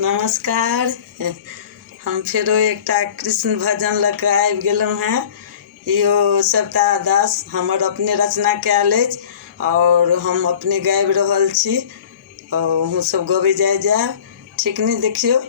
नमस्कार। हम फेरो एकटा कृष्ण भजन लऽ कऽ आबि गेलहुँ हैं। इहो सप्ताह दास हमर अपने रचना कयल अछि और हम अपने गाबि रहल छी। अहूँ सब गबै जायब, ठीक ने? देखियौ,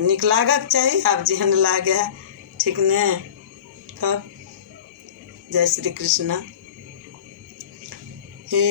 नीक लागक चाही, आब जेहन लागे, ठीक ने? तब जय श्री कृष्ण। हे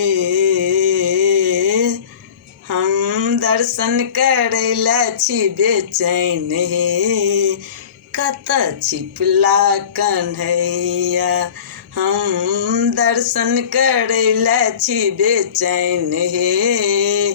हम दर्शन करैला छी बेचैन, हे कतऽ छिपला कन्हैया। हम दर्शन करैला छी बेचैन, हे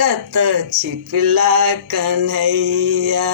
कतऽ छिपला कन्हैया।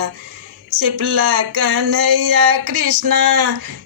छिपला कन्हैया कृष्णा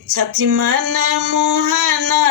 छथि मन मोहना।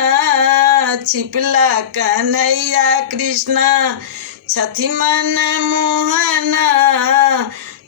छिपला कन्हैया कृष्णा छथि मन मोहना।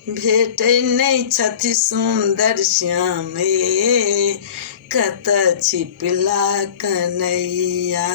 भेटै नहि छथि सुन्दर श्याम, हे कतऽ छिपला कन्हैया।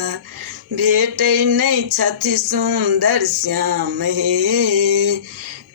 भेटै नहि छथि सुन्दर श्याम, हे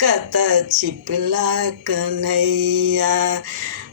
कतऽ छिपला कन्हैया।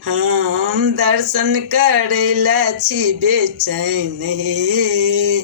हम दर्शन करैला छी बेचैन, हे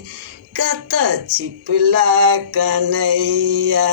कतऽ छिपला कन्हैया।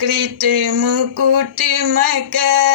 कृत मुकुट मकराकृत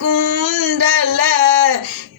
कुण्डल।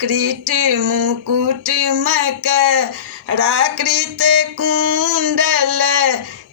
कृत मुकुट मकराकृत कुण्डल।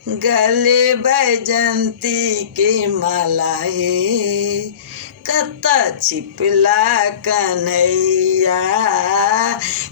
गले बैजंती के माला, हे कतऽ छिपला कन्हैया।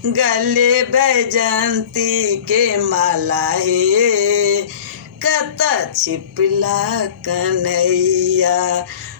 गले बैजंती के माला, हे कतऽ छिपला कन्हैया।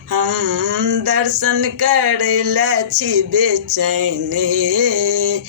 हम दर्शन करैला छी बेचैन, हे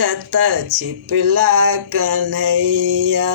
कतऽ छिपला कन्हैया।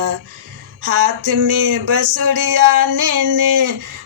हाथ में बंसुरिया नेने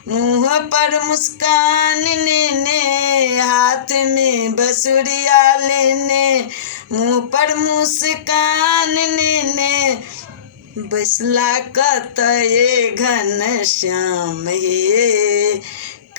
मुँह पर मुस्कान नेने। हाथ में बंसुरिया लेने मुँह पर मुस्कान नेने। बैसला कतऽ घनश्याम, हे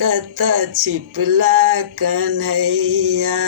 कतऽ छिपला कन्हैया।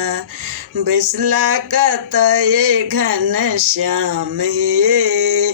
बैसला कतऽ घनश्याम, हे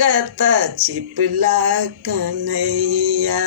कतऽ छिपला कन्हैया।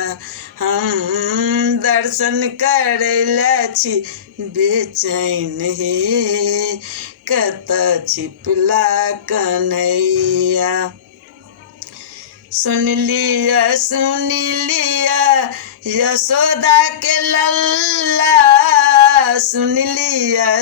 हम दर्शन करैला छी बेचैन, हे कतऽ छिपला कन्हैया। सुन लिया यशोदा के लल्ला। सुन लिया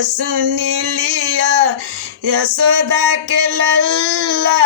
यशोदा के लल्ला।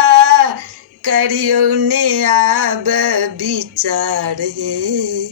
करियौ ने आब विचार, हे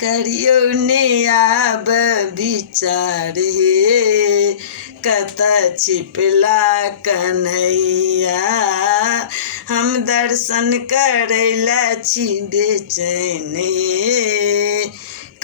करियौ ने आब विचार, हे कतऽ छिपला कन्हैया। हम दर्शन करैला छी बेचैन, हे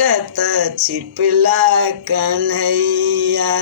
कतऽ छिपला कन्हैया।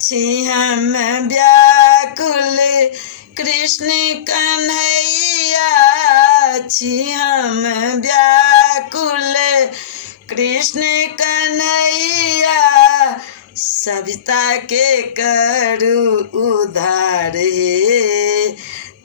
छी हम व्याकुल कृष्ण कन्हैया। छी हम व्याकुल कृष्ण कन्हैया। सविता के करू उद्धार, हे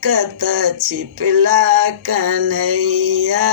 कतऽ छिपला कन्हैया।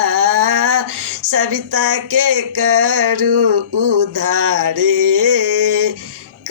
सविता के करू उद्धार, हे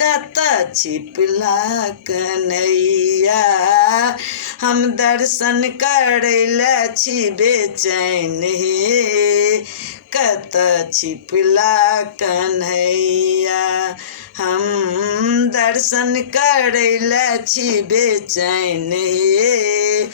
कतऽ छिपला कन्हैया। हम दर्शन करैला छी बेचैन, हे कतऽ छिपला कन्हैया। हम दर्शन करैला छी बेचैन, हे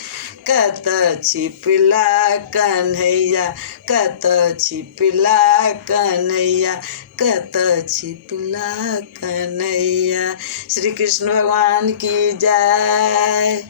कतऽ छिपला कन्हैया। कतऽ छिपला कन्हैया। कतऽ छिपला कन्हैया। श्री कृष्ण भगवान की जय।